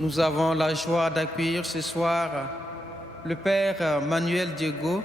Nous avons la joie d'accueillir ce soir le Père Manuel Diego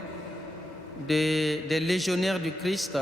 des Légionnaires du Christ,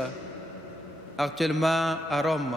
actuellement à Rome.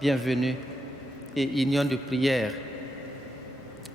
Bienvenue et union de prière.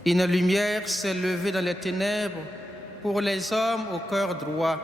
Une lumière s'est levée dans les ténèbres pour les hommes au cœur droit.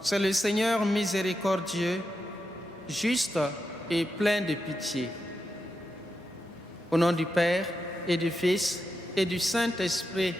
C'est le Seigneur miséricordieux, juste et plein de pitié. Au nom du Père et du Fils et du Saint-Esprit,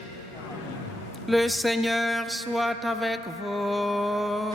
le Seigneur soit avec vous.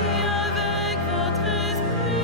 Et avec votre esprit.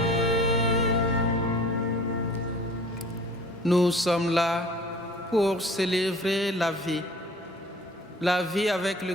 Nous sommes là pour célébrer la vie avec le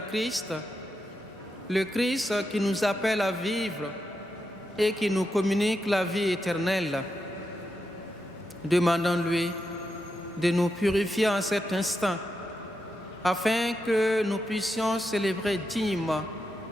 Christ qui nous appelle à vivre et qui nous communique la vie éternelle. Demandons-lui de nous purifier en cet instant, afin que nous puissions célébrer dignement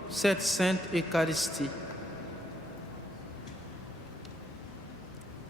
cette sainte Eucharistie.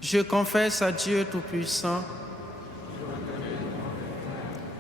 Je confesse à Dieu Tout-Puissant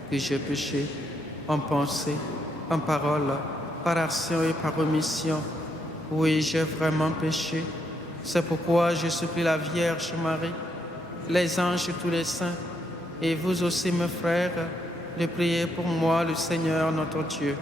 que j'ai péché en pensée, en parole, par action et par omission. Oui, j'ai vraiment péché. C'est pourquoi je supplie la Vierge Marie, les anges et tous les saints, et vous aussi, mes frères, de prier pour moi, le Seigneur notre Dieu.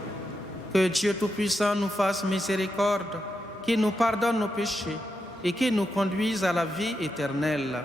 Que Dieu Tout-Puissant nous fasse miséricorde, qu'il nous pardonne nos péchés et qu'il nous conduise à la vie éternelle.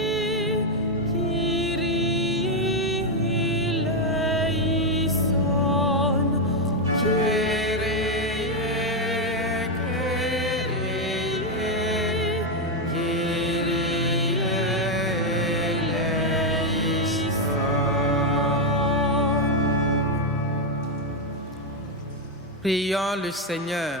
Prions le Seigneur.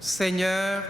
Seigneur,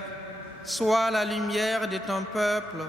sois la lumière de ton peuple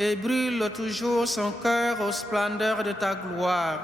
et brûle toujours son cœur aux splendeurs de ta gloire.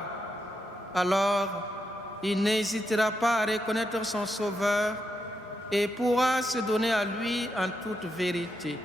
Alors, il n'hésitera pas à reconnaître son Sauveur et pourra se donner à lui en toute vérité.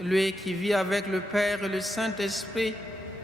Lui qui vit avec le Père et le Saint-Esprit,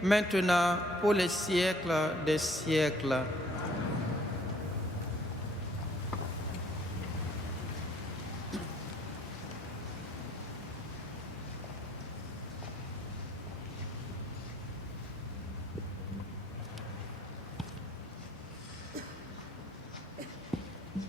maintenant pour les siècles des siècles.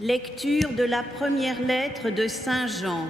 Lecture de la première lettre de Saint Jean.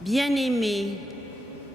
Bien-aimés,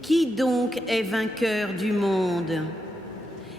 qui donc est vainqueur du monde?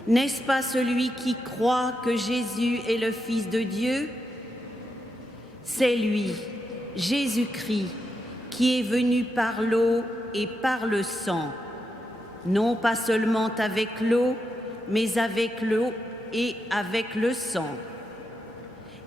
N'est-ce pas celui qui croit que Jésus est le Fils de Dieu? C'est lui, Jésus-Christ, qui est venu par l'eau et par le sang, non pas seulement avec l'eau, mais avec l'eau et avec le sang.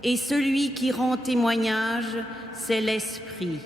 Et celui qui rend témoignage, c'est l'Esprit,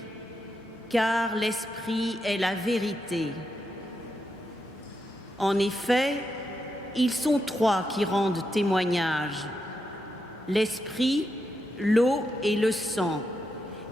car l'Esprit est la vérité. En effet, ils sont trois qui rendent témoignage, l'Esprit, l'eau et le sang,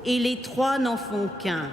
et les trois n'en font qu'un.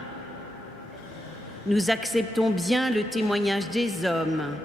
Nous acceptons bien le témoignage des hommes.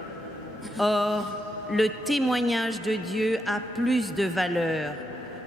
Or, le témoignage de Dieu a plus de valeur,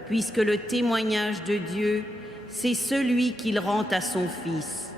puisque le témoignage de Dieu, c'est celui qu'il rend à son Fils.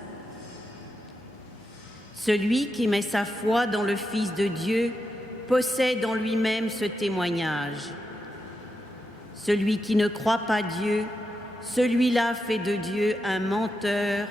Celui qui met sa foi dans le Fils de Dieu possède en lui-même ce témoignage. Celui qui ne croit pas Dieu, celui-là fait de Dieu un menteur,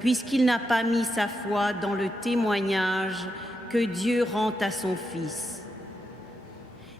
puisqu'il n'a pas mis sa foi dans le témoignage que Dieu rend à son Fils.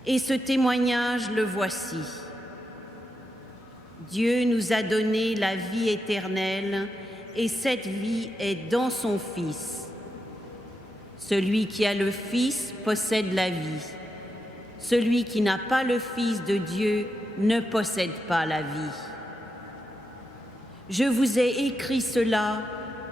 Et ce témoignage, le voici. Dieu nous a donné la vie éternelle, et cette vie est dans son Fils. Celui qui a le Fils possède la vie. Celui qui n'a pas le Fils de Dieu ne possède pas la vie. Je vous ai écrit cela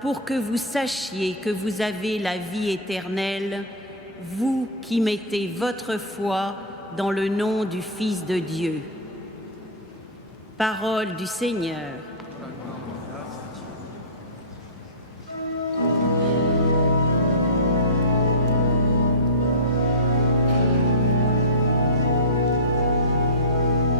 pour que vous sachiez que vous avez la vie éternelle, vous qui mettez votre foi dans le nom du Fils de Dieu. Parole du Seigneur.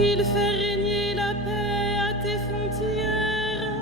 Il fait régner la paix à tes frontières,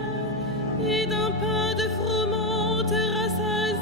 et d'un pain de froment te rassasie.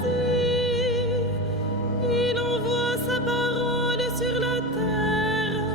Il envoie sa parole sur la terre,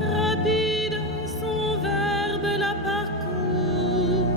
rapide son verbe la parcourt.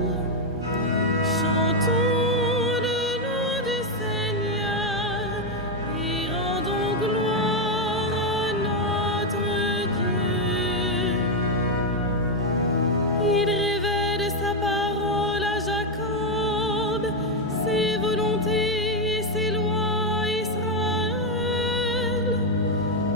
Chantons le nom du Seigneur et rendons gloire à notre Dieu. Il révèle sa parole à Jacob, ses volontés et ses lois à Israël.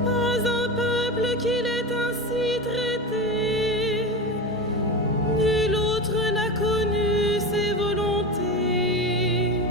Pas un peuple qu'il ait ainsi traité, nul autre n'a connu ses volontés.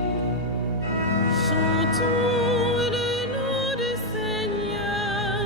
Chantons le nom du Seigneur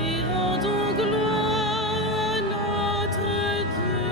et rendons gloire à notre Dieu.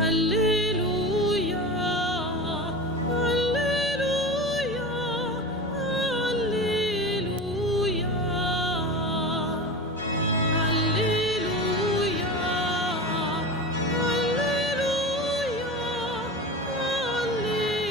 Alléluia, Alléluia, Alléluia, Alléluia, Alléluia.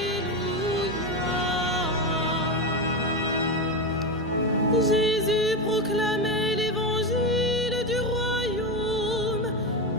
Jésus proclamait l'évangile du royaume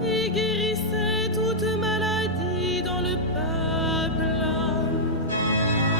et guérissait toute maladie dans le peuple.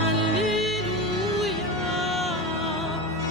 Alléluia,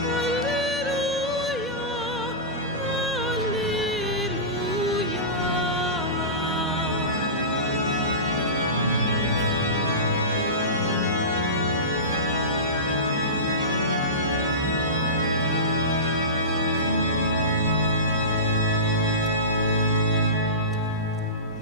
Alléluia,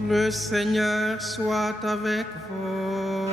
Le Seigneur soit avec vous.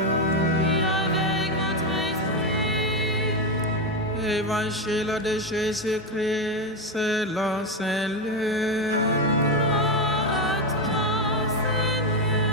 et avec votre esprit. Évangile de Jésus-Christ selon Saint Luc. Gloire à toi, Seigneur.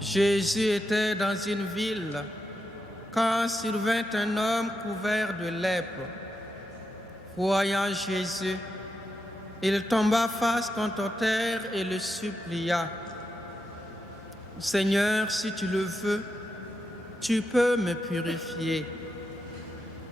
Jésus était dans une ville quand survint un homme couvert de lèpre. Voyant Jésus, il tomba face contre terre et le supplia. « Seigneur, si tu le veux, tu peux me purifier. »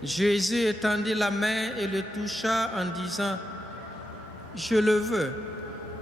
Jésus étendit la main et le toucha en disant, « Je le veux,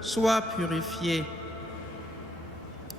sois purifié. »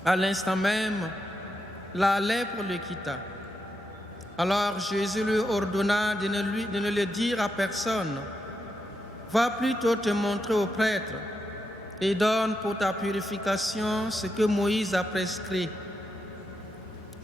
À l'instant même, la lèpre le quitta. Alors Jésus lui ordonna de ne le dire à personne. « Va plutôt te montrer au prêtre et donne pour ta purification ce que Moïse a prescrit.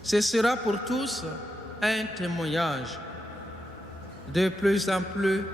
Ce sera pour tous un témoignage. » De plus en plus,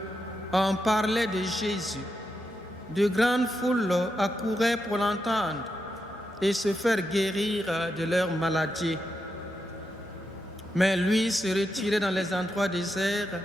on parlait de Jésus. De grandes foules accouraient pour l'entendre et se faire guérir de leurs maladies. Mais lui se retirait dans les endroits déserts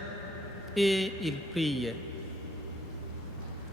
et il priait.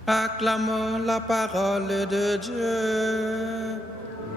Acclamons la parole de Dieu.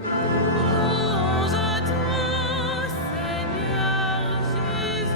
Louange à toi, Seigneur Jésus.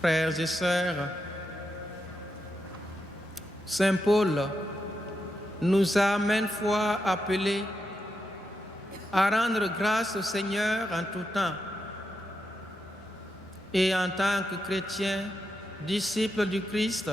Frères et sœurs, Saint Paul nous a maintes fois appelés à rendre grâce au Seigneur en tout temps. Et en tant que chrétiens, disciples du Christ,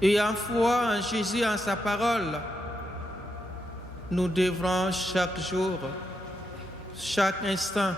et en foi en Jésus et en sa parole, nous devrons chaque jour, chaque instant,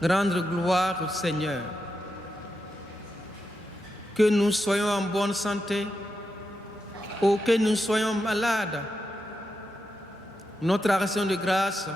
rendre gloire au Seigneur. Que nous soyons en bonne santé ou que nous soyons malades, notre action de grâce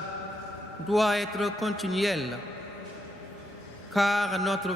doit être continuelle, car notre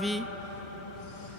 vie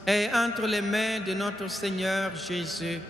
est entre les mains de notre Seigneur Jésus.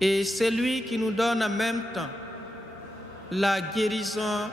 Et c'est lui qui nous donne en même temps la guérison,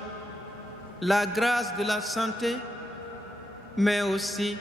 la grâce de la santé, mais aussi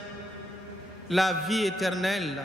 la vie éternelle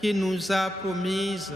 qui nous a promise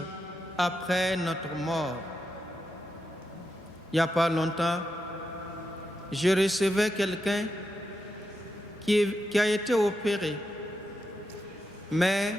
après notre mort. Il n'y a pas longtemps, je recevais quelqu'un qui a été opéré, mais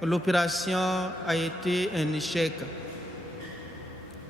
l'opération a été un échec.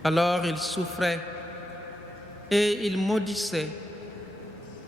Alors il souffrait et il maudissait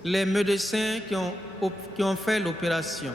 les médecins qui ont fait l'opération.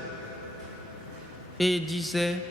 Et il disait,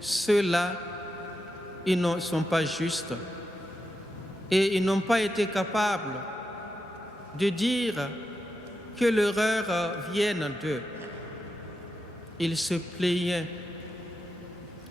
ceux-là, ils ne sont pas justes. Et ils n'ont pas été capables de dire que l'erreur vienne d'eux. Il se plaignait.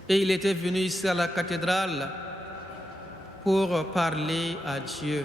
Et il était venu ici à la cathédrale pour parler à Dieu.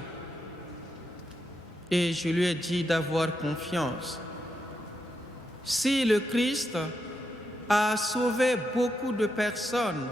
Et je lui ai dit d'avoir confiance. Si le Christ a sauvé beaucoup de personnes,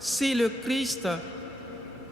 si le Christ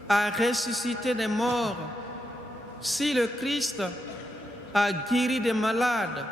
a ressuscité des morts, si le Christ a guéri des malades,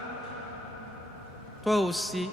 toi aussi,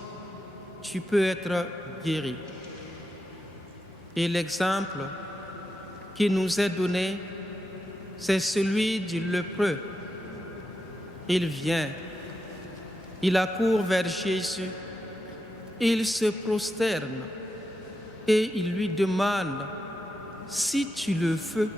tu peux être guéri. Et l'exemple qui nous est donné, c'est celui du lépreux. Il vient, il accourt vers Jésus, il se prosterne et il lui demande, si tu le veux,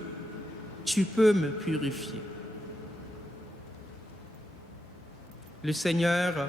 tu peux me purifier. Le Seigneur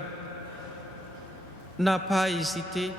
n'a pas hésité.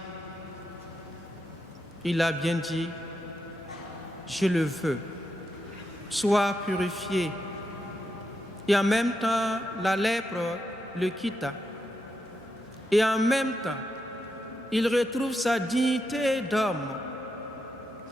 Il a bien dit, je le veux, sois purifié. Et en même temps, la lèpre le quitta. Et en même temps, il retrouve sa dignité d'homme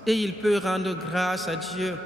et il peut rendre grâce à Dieu.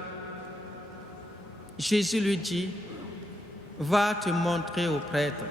Jésus lui dit, va te montrer au prêtre.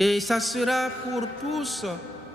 Et ça sera pour tous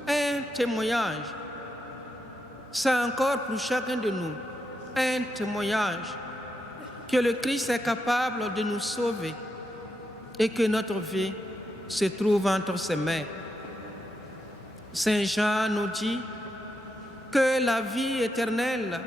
un témoignage. C'est encore pour chacun de nous un témoignage que le Christ est capable de nous sauver et que notre vie se trouve entre ses mains. Saint Jean nous dit que la vie éternelle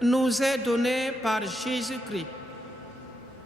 nous est donnée par Jésus-Christ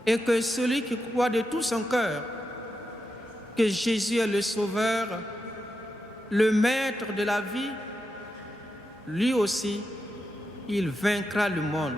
et que celui qui croit de tout son cœur que Jésus est le Sauveur, le Maître de la vie, lui aussi, il vaincra le monde.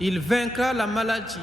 Il vaincra la maladie.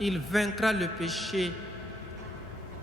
Il vaincra le péché.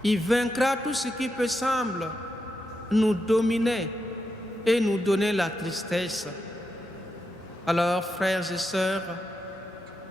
Il vaincra tout ce qui peut sembler nous dominer et nous donner la tristesse. Alors, frères et sœurs,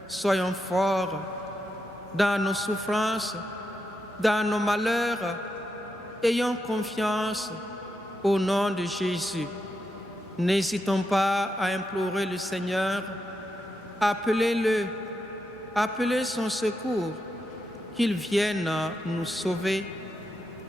soyons forts dans nos souffrances, dans nos malheurs. Ayons confiance au nom de Jésus. N'hésitons pas à implorer le Seigneur. Appelez-le, appelez son secours, qu'il vienne nous sauver,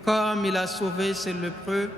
comme il a sauvé ces lépreux,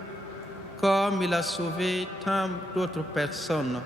comme il a sauvé tant d'autres personnes.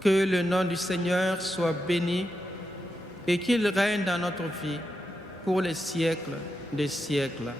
Que le nom du Seigneur soit béni et qu'il règne dans notre vie pour les siècles des siècles.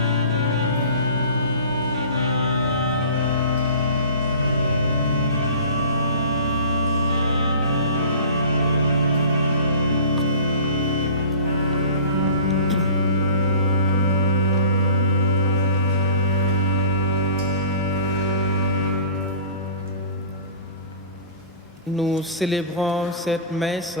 Nous célébrons cette messe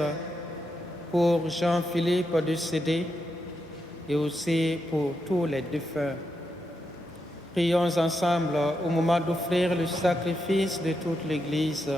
pour Jean-Philippe décédé et aussi pour tous les défunts. Prions ensemble au moment d'offrir le sacrifice de toute l'Église.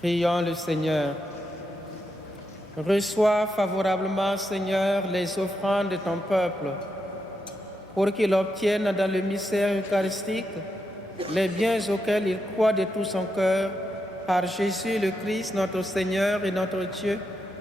Prions le Seigneur. Reçois favorablement, Seigneur, les offrandes de ton peuple, pour qu'il obtienne dans le mystère eucharistique les biens auxquels il croit de tout son cœur, par Jésus le Christ, notre Seigneur et notre Dieu,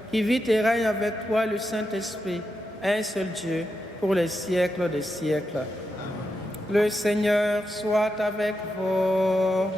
qui vit et règne avec toi, le Saint-Esprit, un seul Dieu, pour les siècles des siècles. Le Seigneur soit avec vous.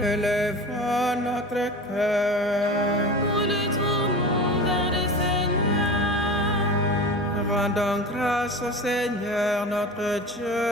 Élevons notre cœur. Nous le tournons vers le Seigneur. Rendons grâce au Seigneur notre Dieu.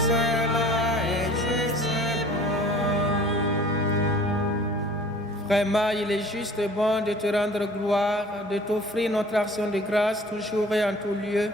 Cela est juste et bon. Vraiment, il est juste et bon de te rendre gloire, de t'offrir notre action de grâce toujours et en tout lieu.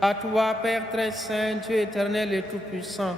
À toi, Père très saint, Dieu éternel et tout-puissant.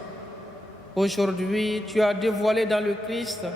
Aujourd'hui, tu as dévoilé dans le Christ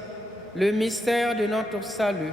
le mystère de notre salut,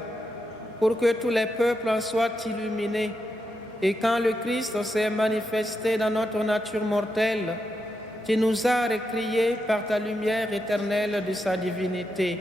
pour que tous les peuples en soient illuminés. Et quand le Christ s'est manifesté dans notre nature mortelle, tu nous as récriés par ta lumière éternelle de sa divinité.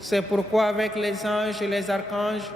C'est pourquoi avec les anges et les archanges,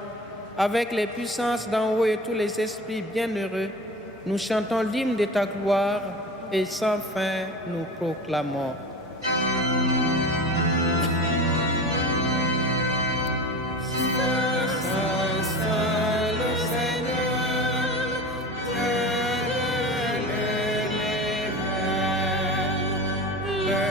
avec les puissances d'en haut et tous les esprits bienheureux, nous chantons l'hymne de ta gloire et sans fin nous proclamons.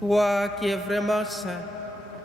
Toi qui es vraiment saint,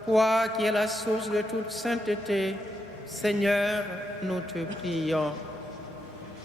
toi qui es la source de toute sainteté, Seigneur, nous te prions.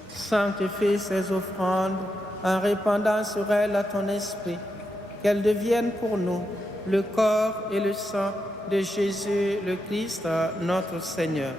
Sanctifie ces offrandes en répandant sur elles à ton esprit, qu'elles deviennent pour nous le corps et le sang de Jésus le Christ, notre Seigneur.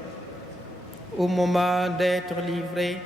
Au moment d'être livré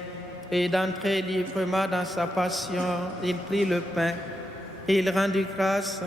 et d'entrer librement dans sa passion, il prit le pain, et il rendit grâce,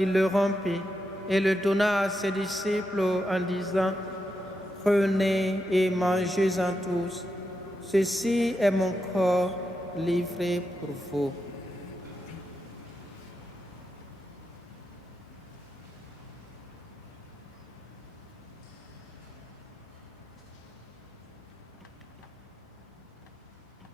il le rompit et le donna à ses disciples en disant: Prenez et mangez-en tous. Ceci est mon corps livré pour vous.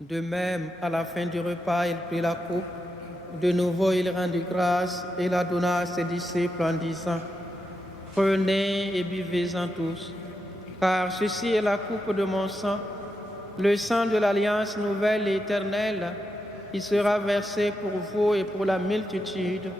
De même, à la fin du repas, il prit la coupe. De nouveau, il rendit grâce et la donna à ses disciples en disant: Prenez et buvez-en tous, car ceci est la coupe de mon sang, le sang de l'alliance nouvelle et éternelle, qui sera versé pour vous et pour la multitude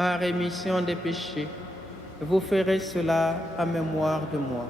en rémission des péchés. Vous ferez cela en mémoire de moi.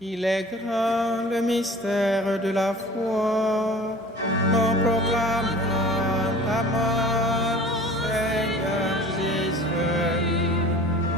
Il est grand le mystère de la foi. Nous proclamons ta mort, Seigneur Jésus.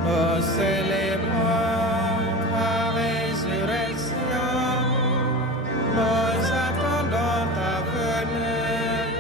Nous célébrons ta résurrection. Nous attendons ta venue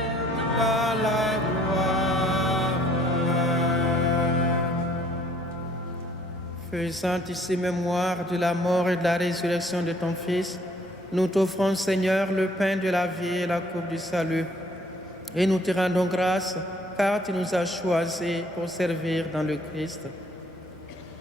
dans la gloire. Faisant ici mémoire de la mort et de la résurrection de ton Fils, nous t'offrons, Seigneur, le pain de la vie et la coupe du salut. Et nous te rendons grâce, car tu nous as choisis pour servir dans le Christ.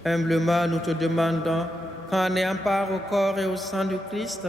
Humblement, nous te demandons qu'en ayant part au corps et au sang du Christ,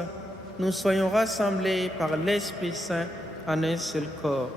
nous soyons rassemblés par l'Esprit Saint en un seul corps.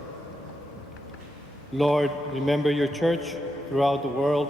Lord, remember your church throughout the world.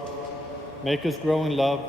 Make us grow in love,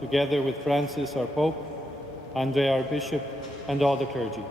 together with Francis, our Pope, André, our Bishop, and all the clergy.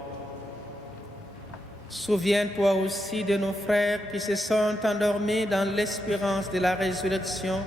Souviens-toi aussi de nos frères qui se sont endormis dans l'espérance de la résurrection,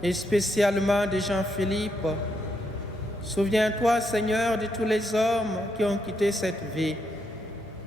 et spécialement de Jean-Philippe. Souviens-toi, Seigneur, de tous les hommes qui ont quitté cette vie.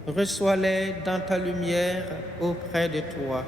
Reçois-les dans ta lumière auprès de toi.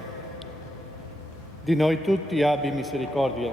Di noi tutti abbi misericordia,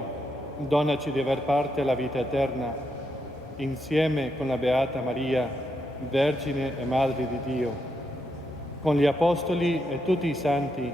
donaci di aver parte alla vita eterna, insieme con la Beata Maria, Vergine e Madre di Dio, con gli Apostoli e tutti i Santi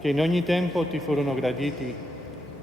che in ogni tempo ti furono graditi,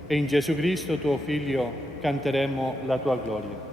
e in Gesù Cristo tuo Figlio canteremo la tua gloria.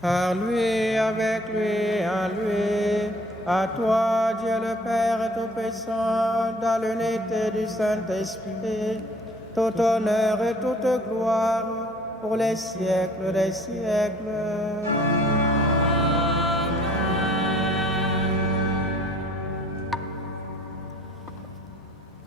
Par lui, avec lui, en lui, à toi, Dieu le Père Tout-Puissant, dans l'unité du Saint-Esprit, tout honneur et toute gloire pour les siècles des siècles.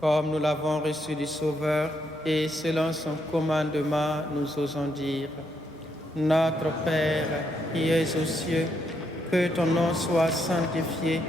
Comme nous l'avons reçu du Sauveur et selon son commandement, nous osons dire: Notre Père qui es aux cieux, que ton nom soit sanctifié,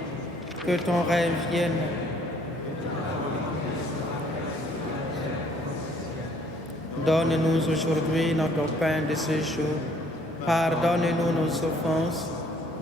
que ton règne vienne. Donne-nous aujourd'hui notre pain de ce jour. Pardonne-nous nos offenses,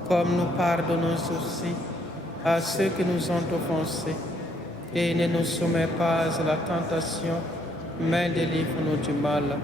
comme nous pardonnons aussi à ceux qui nous ont offensés. Et ne nous soumets pas à la tentation, mais délivre-nous du mal.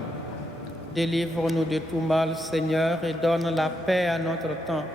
Délivre-nous de tout mal, Seigneur, et donne la paix à notre temps.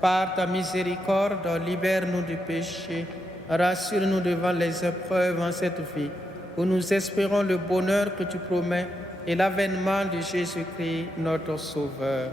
Par ta miséricorde, libère-nous du péché. Rassure-nous devant les épreuves en cette vie, où nous espérons le bonheur que tu promets et l'avènement de Jésus-Christ, notre Sauveur.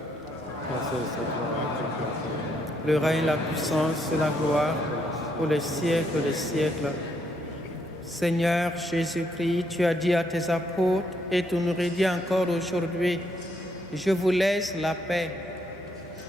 Le règne, la puissance et la gloire pour les siècles des siècles. Seigneur Jésus-Christ, tu as dit à tes apôtres et tu nous redis encore aujourd'hui, je vous laisse la paix,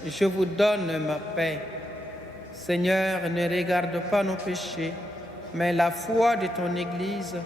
je vous donne ma paix. Seigneur, ne regarde pas nos péchés, mais la foi de ton Église,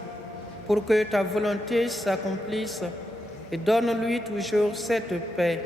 pour que ta volonté s'accomplisse, et donne-lui toujours cette paix.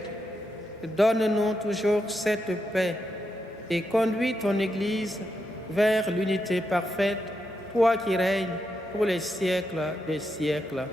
Donne-nous toujours cette paix, et conduis ton Église vers l'unité parfaite, toi qui règnes pour les siècles des siècles. Amen.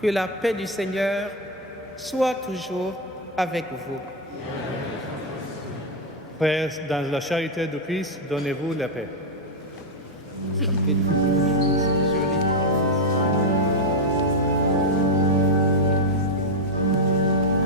Que la paix du Seigneur soit toujours avec vous. Frères, dans la charité du Christ, donnez-vous la paix.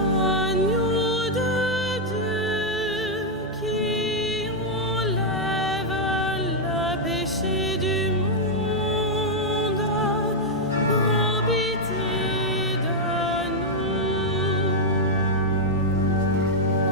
Agneau de Dieu qui enlève le péché du monde, prends pitié de nous.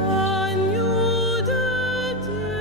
Agneau de Dieu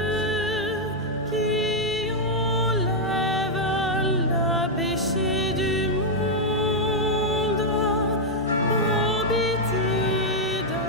qui enlève le péché du monde, prends pitié de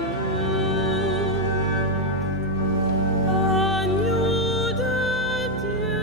nous. Agneau de Dieu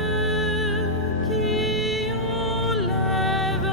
qui enlève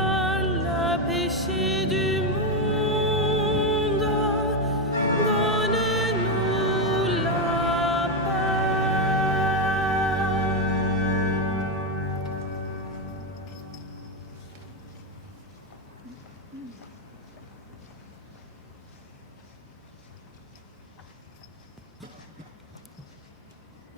le péché du monde, donne-nous la paix.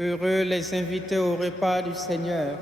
Heureux les invités au repas du Seigneur.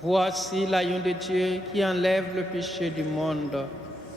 Voici l'agneau de Dieu qui enlève le péché du monde.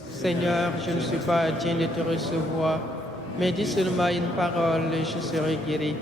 Seigneur, je ne suis pas digne de te recevoir, mais dis seulement une parole et je serai guéri.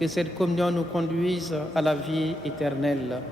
Que cette communion nous conduise à la vie éternelle.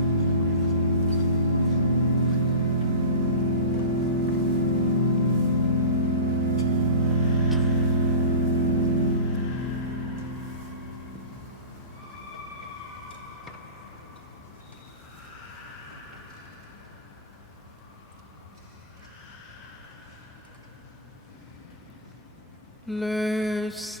Le Seigneur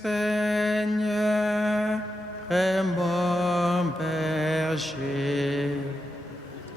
est mon berger,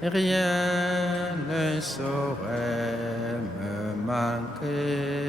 rien ne saurait me manquer.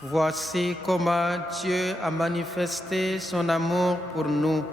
Voici comment Dieu a manifesté son amour pour nous.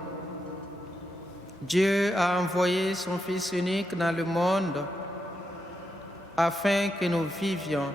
Dieu a envoyé son Fils unique dans le monde afin que nous vivions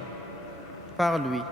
par lui.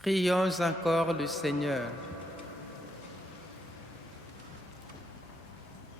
Prions encore le Seigneur.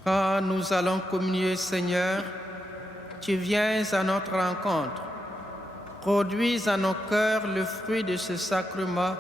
Quand nous allons communier, Seigneur, tu viens à notre rencontre. Produis à nos cœurs le fruit de ce sacrement,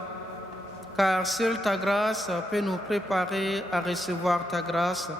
car seule ta grâce peut nous préparer à recevoir ta grâce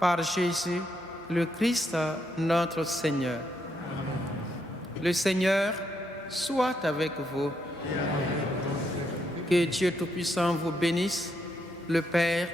par Jésus, le Christ, notre Seigneur. Le Seigneur soit avec vous. Que Dieu Tout-Puissant vous bénisse, le Père,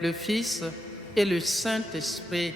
le Fils et le Saint-Esprit.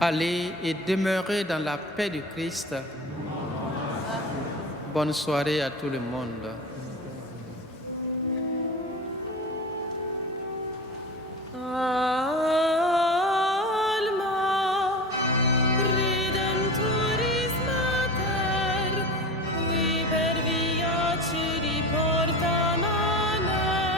Allez et demeurez dans la paix du Christ. Bonne soirée à tout le monde.